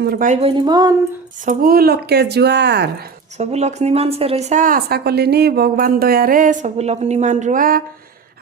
मोर भाई बहनी मन सबू लोग के जुआर सबू लोग निमान से रईसा आशा कलिनी भगवान दयारे सबू लोग निमान रुआ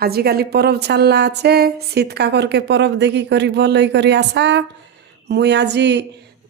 आजिकाली परब छाल्ला आछे शीत काकर के परब देखी करी बलई करी आशा मुई आजी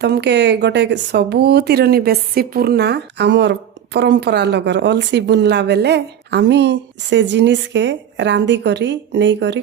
तमके गोटे सबुतिरनी बेसी पुरना आमर परंपरा लगर अलसी बुनला बेले आमी से जिनिस के रांधी करी नहीं करी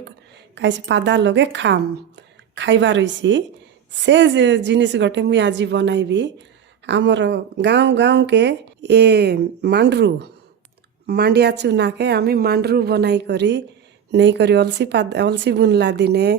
कैसे पादा लगे खाम खाइबा रईसी से जिनिस गोटे मुई आज बनाइबी आमर गाँव गाँव के ए मांडरू मांडिया चुना के आमी मांडरू बनाई करी नहीं करी अलसी बुनला दिने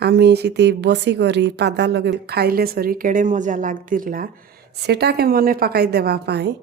आमी सीती बसी करी पादा लगे खाइले सरी केड़े मजा लागतिरला सेटा के मने पकाई देवा पाई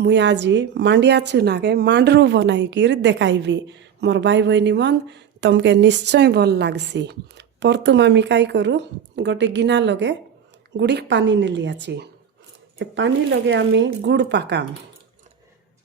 मुई आज मांडिया चुना के मांडरू बनाई कर देखाइबी मोर भाई बहनी मन तमके निश्चय भल लागसी परतुम आमी काई करूँ गोटे गिना लगे गुड़ी पानी नेली आची ए पानी लगे आमी गुड़ पाकाम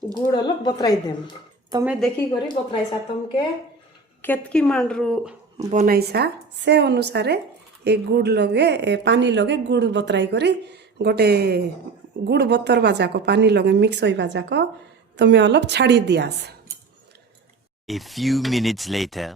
गुड़ अलग बतराई देम तमे देखी करी बतराइसा तमके केतकी मांडरू बनाइसा से अनुसारे ए गुड़ लगे ए पानी लगे गुड़ बतराई करी गोटे गुड़ बतर बाजाको पानी लगे मिक्स होई बाजाको तमे अलग छाड़ी diyas. A few minutes later.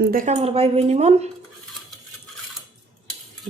देखा मोर भाई बहनी मन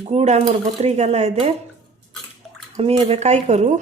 गुड़ आमर बतरी गला दे हमी एबे काई करू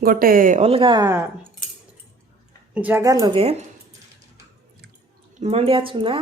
गोटे अलगा जगह लगे मंडिया चुना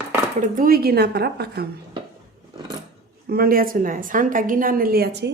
गोटे दुई गिना पारा पाकाम मंडिया चुना सानटा गिना नेली आछि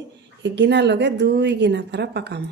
ए गिना लगे दुई गिना पारा पाकाम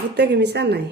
भूते के मिसा नहीं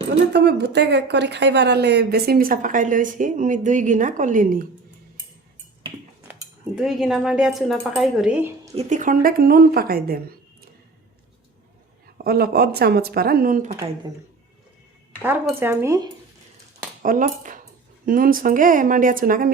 बोले तुम भूते करी खाइबार आले बेसी मिसा पकाई लैसी मुई दुई गिना कलिनी दुई गिना मांडिया चुना पकाई करी इति खंडेक नून पकाई देम अलप अध चामच पारा नून पकाई देम तार पछे आमी अलप नून संगे मांडिया चुना के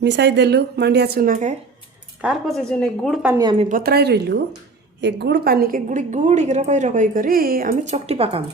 मिसाई देलु मांडिया चुना के तार पछे जने गुड़ पानी आमी बतराई रइलु ये गुड़ पानी के गुड़ी गुड़ी रकई रकई करी आमी चकटी पाकाम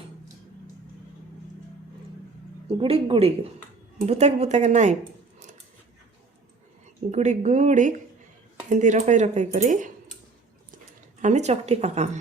गुड़ी गुड़ी बुतेक नाई गुड़ी गुड़ी एंती रकई रकई करी आमी चकटी पाकाम।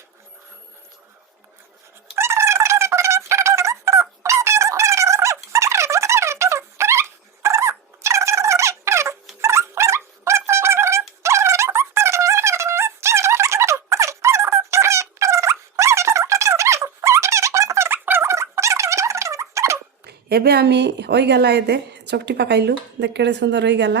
एबे आमी ओई गला एदे चकटी पकाइलु देख केड़े सुंदर ओई गला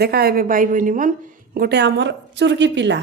देखा एबे भाई बहनी मन गोटे आमर चुरकी पिला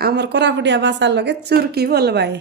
आमर कोरापुटिया भाषा लगे चुरकी बोलबाई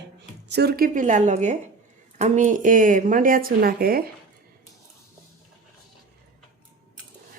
चुरकी पिला लगे आमी ए मांडिया चुना के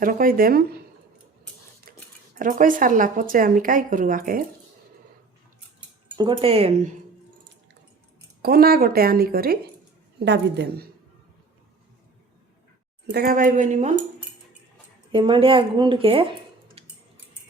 रकई देम रकई सारला पचे आमी काई करू आके गोटे कोना गोटे आनी करी डाबी देम देखा भाई बहनी मन ये मांडिया गुंड के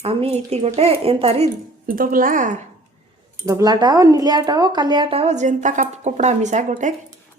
आमी इति गोटे एंतारी दबलाटाओ नीलियाटाओ कालियाटाओ जेनता का कपड़ा मिसा गोटे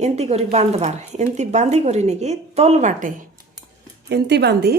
एंती करी बांधबार एंती बांधी करी नेकी तल बाटे एंती बांधी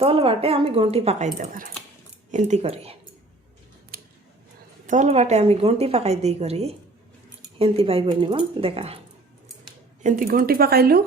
तल बाटे आमी घंटी पकाई देबार एंती करी तल बाटे आमी घंटी पकाई दे करी एंती भाई बहनी मन देखा एंती घंटी पकाइलु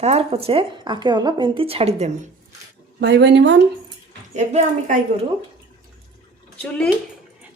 तार पछे आके अलप एंती छाड़ी देम भाई बहनी मन एबे आमी काई करू चुली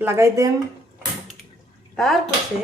लगाई देम तार पछे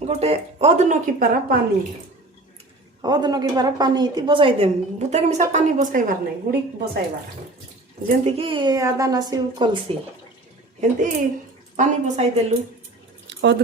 गोटे अध नकी पारा पानी इति बसाई देम भूते के मिसा पानी बसाइबार नहीं गुड़ी बसाइबार जेंती कि आदा नासी कलसी एंती पानी बसाई देलु अध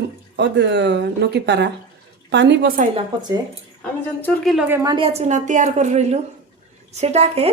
नकी पारा पानी बसाइला पछे आमी जन चुरकी लगे मांडिया चुना तैयार कर रइलु सेटा के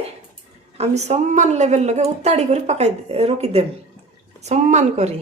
आमी सम्मान लेवल लगे उताड़ी करी पकाई रखी देम सम्मान करी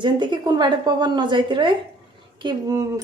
जेंती कि कोन बाटे पवन न जाइती रहे कि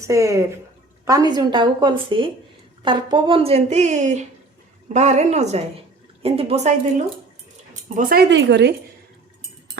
से पानी जुंटा उकलसी तार पवन जेंती बाहर न जाए एंती बसाई देलु बसाई देई करी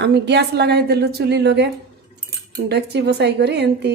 আমি গ্যাস লাগাই দেলু চুলি লগে ডেকচি বসাই করি এমতি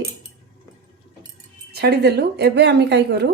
ছাড়ি দেলু এবে আমি কাই করু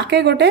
আগে গোটে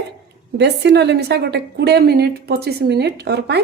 বেশি নলে মিশা গোটে 20 মিনিট 25 মিনিট ওর পাই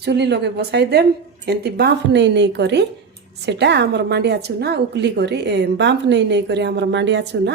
চুলি লগে বসাই দেম এমতি বাঁফ নেই করি সেটা আমার মাঁডিয়া চুনা উকলি করি বাঁফ নেই করি আমার মাঁডিয়া চুনা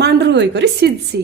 মান্ডরু হই করি সিদ্ধি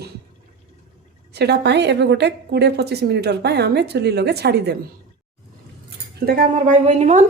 সেটা পাই এবে গোটে 20-25 মিনিটর পাই আমি চুলি লগে ছাড়ি দেম দেখা আমার ভাই বইনি মন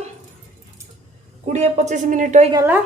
20-25 মিনিট হয়ে গেলা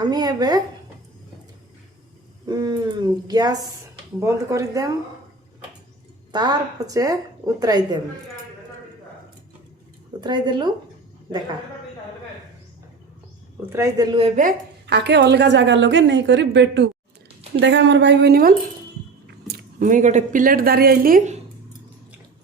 আমি এবে গ্যাস বন্ধ করে দেম তার পছে উতরাই দেম উতরাই দেলু দেখা উতরাই দেলু এবে আকে অলগা জায়গা লগে নেই করি বেটু দেখা আমার ভাই বইনি মন মুই গোটে প্লেট দাঁড়ি আইলি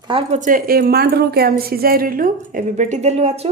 তার পছে এ মান্ডরুকে আমি সিজাই রইলু এবে বেটি দেলু আছু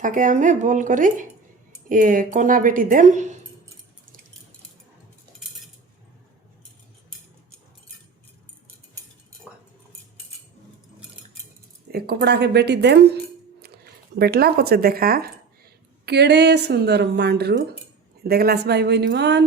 তাকে আমি বল করি এ কোনা বেটি দেম ए कपड़ा के बेटी देम बेटला पचे देखा केड़े सुंदर मांडरू देखलास भाई बहनी मन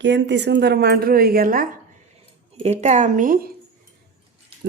केंती सुंदर मांडरू हो गला एटा आमी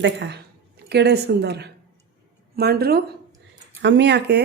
देखा केड़े सुंदर मांडरू आमी आके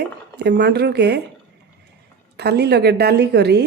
ए मांडरू के थाली लगे डाली करी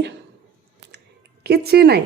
किछि नाई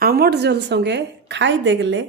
आमर जल संगे खाई देखले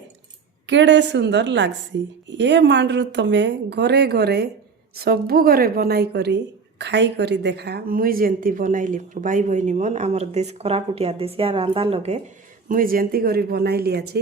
केड़े सुंदर लागसी ये मांडरू तमे घरे घरे सबू घरे बनाई करी खाई करी देखा मुई जेंती बनाइली भाई बहनी मन आमर देश कोरापुटिया देशिया रांदा लगे मुई जेंती करी बनाइली आछि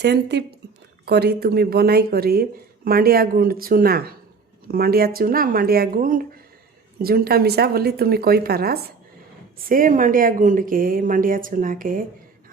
सेंती करी तुमी बनाई करी मांडिया गुंड चुना मांडिया गुंड जुंटा मिसा बोली तुमी कई पारास से मांडिया गुंड के मांडिया चुना के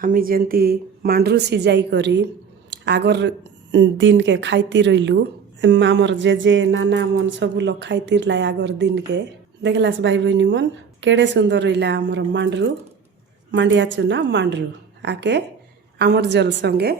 आमी जेंती मांडरू सिजाई करी आगर दिन के खाइती रहिलु आमर जे नाना मन सबू लोग खाइती लाई आगर दिन के देखलास भाई बहनी मन केड़े सुंदर रहिला आमर मांडरू मांडिया चुना मांडरू आके आमर जल संगे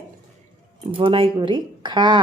बनाई करी खा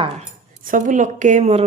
सबू लोग के मोर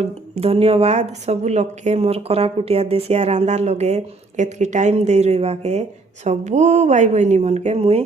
धन्यवाद सबू लोग के मोर कोरापुटिया देशिया रांदा लगे एतकी टाइम दे रहिबा के सबू भाई बहनी मन के मुई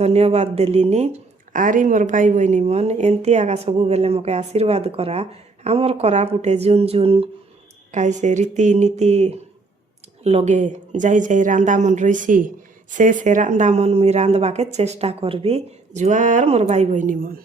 धन्यवाद देलिनी आरी मोर भाई बहनी मन एंती आगा सबू बेले मके आशीर्वाद करा आमर कोरापुटे जुन जुन कैसे रीति नीति लगे जाई रांदा मन रईसी से रांदा मन मुई रांधबाके चेष्टा करबी जुआर मोर भाई बहनी मन।